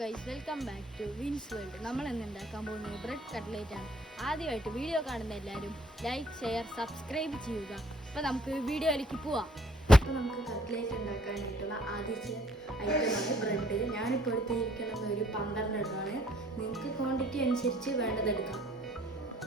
Guys, welcome back to Vin's world. നമ്മൾ ഇന്ന് ഉണ്ടാക്കാൻ പോകുന്നത് ബ്രെഡ് കട്ട്ലേറ്റ് ആണ്. ആദ്യമായിട്ട് വീഡിയോ കാണുന്ന എല്ലാവരും ലൈക്ക്, ഷെയർ, സബ്സ്ക്രൈബ് ചെയ്യുക. അപ്പോൾ നമുക്ക് വീഡിയോയിലേക്ക് പോവാം. അപ്പോൾ നമുക്ക് കട്ട്ലേറ്റ് ഉണ്ടാക്കാനായിട്ടുള്ള ആദ്യത്തെ ഐറ്റമാണ് ബ്രെഡ്. ഞാനിപ്പോൾ എടുത്തിരിക്കുന്നത് ഒരു 12 എണ്ണമാണ്. നിങ്ങൾക്ക് ക്വാണ്ടിറ്റി അനുസരിച്ച് വേണ്ടതെടുക്കാം.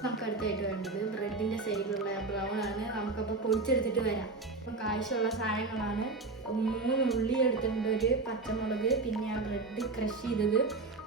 നമുക്ക് അടുത്തായിട്ട് വേണ്ടത് ബ്രെഡിൻ്റെ സൈഡിലുള്ള ബ്രൗൺ ആണ്. നമുക്കപ്പോൾ പൊടിച്ചെടുത്തിട്ട് വരാം. അപ്പം ആവശ്യമുള്ള സാധനങ്ങളാണ് 3 ഉള്ളി എടുത്തിട്ടുണ്ട്, ഒരു പച്ചമുളക്, പിന്നെ ആ ബ്രെഡ് ക്രഷ് ചെയ്തത്,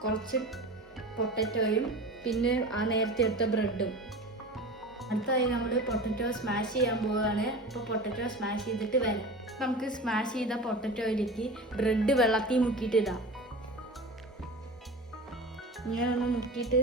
കുറച്ച് പൊട്ടറ്റോയും, പിന്നെ ആ നേരത്തെ എടുത്ത ബ്രെഡും. അടുത്തായി നമ്മൾ പൊട്ടറ്റോ സ്മാഷ് ചെയ്യാൻ പോവുകയാണ്. അപ്പോൾ പൊട്ടറ്റോ സ്മാഷ് ചെയ്തിട്ട് വരാം. നമുക്ക് സ്മാഷ് ചെയ്ത പൊട്ടറ്റോയിലേക്ക് ബ്രെഡ് വെള്ളത്തിൽ മുക്കിയിട്ട് ഇടാം. ഇങ്ങനെ ഒന്ന് മുക്കിയിട്ട്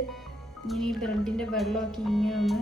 ഇങ്ങനെ ഈ ബ്രെഡിൻ്റെ വെള്ളമൊക്കെ ഇങ്ങനെ ഒന്ന്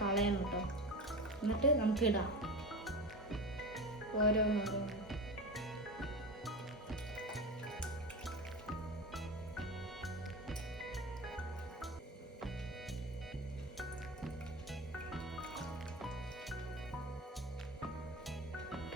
കളയണം കേട്ടോ. എന്നിട്ട് നമുക്ക് ഇടാം ഓരോന്നോരോ.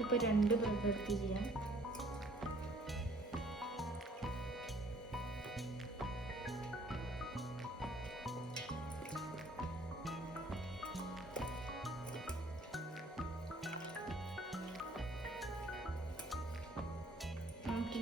ഇപ്പോൾ 2 ബ്രെഡ് എടുത്ത് ചെയ്യാം.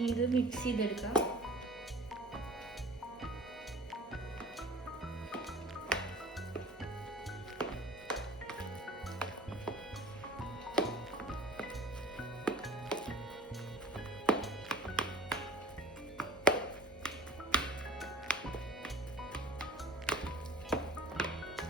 ഇത് മിക്സ് ചെയ്തെടുക്കാം.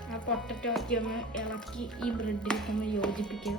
ആ പൊട്ടറ്റോ ഒക്കെ ഒന്ന് ഇളക്കി ഈ ബ്രെഡിലേക്ക് ഒന്ന് യോജിപ്പിക്കാം.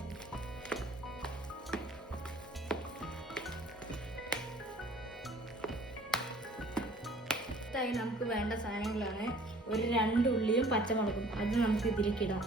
നമുക്ക് വേണ്ട സാധനങ്ങളാണ് ഒരു 2 ഉള്ളിയും പച്ചമുളകും. അത് നമുക്ക് ഇതിലേക്ക് ഇടാം.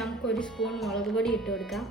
നമുക്ക് 1 സ്പൂൺ മുളക് പൊടി ഇട്ട് കൊടുക്കാം.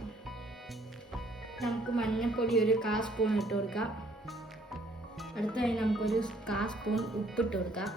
നമുക്ക് മഞ്ഞൾപ്പൊടി ഒരു 1/4 സ്പൂൺ ഇട്ട് കൊടുക്കാം. അടുത്തായി നമുക്കൊരു 1/4 സ്പൂൺ ഉപ്പിട്ട് കൊടുക്കാം.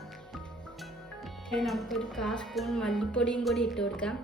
നമുക്കൊരു 1/4 സ്പൂൺ മല്ലിപ്പൊടിയും കൂടി ഇട്ട് കൊടുക്കാം.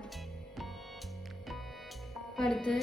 അടുത്ത്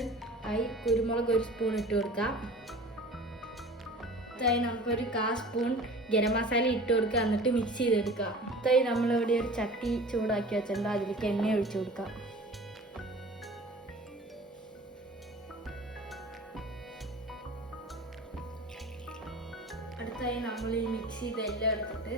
കുരുമുളക് 1 സ്പൂൺ ഇട്ട് കൊടുക്കാം. അടുത്തായി നമുക്കൊരു 1/4 സ്പൂൺ ഗരം മസാല ഇട്ട് കൊടുക്കുക. എന്നിട്ട് മിക്സ് ചെയ്തെടുക്കുക. അടുത്തായി നമ്മളിവിടെ ഒരു ചട്ടി ചൂടാക്കി വെച്ചിട്ടുണ്ട്. അതിലേക്ക് എണ്ണ ഒഴിച്ചു കൊടുക്കാം. അടുത്തായി നമ്മൾ ഈ മിക്സ് ചെയ്തെല്ലാം എടുത്തിട്ട്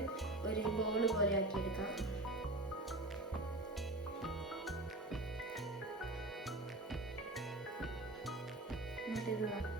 ഒരു ബോൾ പോലെ ആക്കിയെടുക്കാം.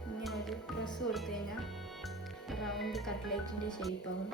ഇങ്ങനെ ഒരു പ്രസ് കൊടുത്തു കഴിഞ്ഞാൽ റൗണ്ട് കട്ട്ലേറ്റിൻ്റെ ഷേപ്പാകും.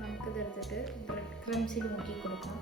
നമുക്കിത് എടുത്തിട്ട് ബ്രെഡ് ക്രംസിൽ മുക്കി കൊടുക്കാം.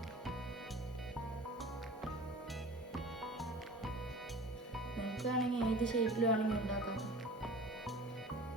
നമുക്കാണെങ്കിൽ ഏത് ഷേപ്പിൽ വേണമെങ്കിൽ ഉണ്ടാക്കാം.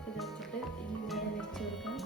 ഇതെടുത്തിട്ട് ഇങ്ങനെ വെച്ച് കൊടുക്കാം.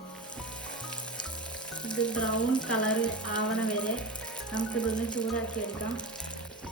ഇത് ബ്രൗൺ കളർ ആവണ വരെ നമുക്കിതൊന്ന് ചൂടാക്കി എടുക്കാം.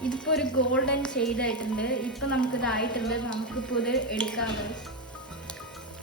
ഇതിപ്പോൾ ഒരു ഗോൾഡൻ ഷെയ്ഡായിട്ടുണ്ട്. ഇപ്പം നമുക്കിതായിട്ടുണ്ട്. നമുക്കിപ്പോൾ ഇത് എടുക്കാം.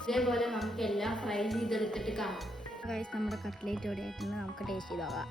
ഇതേപോലെ നമുക്ക് എല്ലാം ഫ്രൈ ചെയ്തെടുത്തിട്ട് കാണാം. ഗായ്സ്, നമ്മുടെ കട്ട്ലേറ്റ് ഇവിടെ ആയിട്ടുണ്ട്. നമുക്ക് ടേസ്റ്റ് ചെയ്ത് നോക്കാം.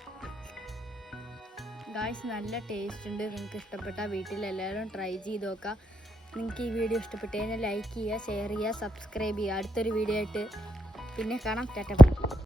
ഗായ്സ്, നല്ല ടേസ്റ്റ് ഉണ്ട്. നിങ്ങൾക്ക് ഇഷ്ടപ്പെട്ട വീട്ടിലെല്ലാവരും ട്രൈ ചെയ്ത് നോക്കാം. നിങ്ങൾക്ക് ഈ വീഡിയോ ഇഷ്ടപ്പെട്ട് കഴിഞ്ഞാൽ ലൈക്ക് ചെയ്യുക, ഷെയർ ചെയ്യുക, സബ്സ്ക്രൈബ് ചെയ്യുക. അടുത്തൊരു വീഡിയോ ആയിട്ട് പിന്നെ കാണാം. ടാറ്റ.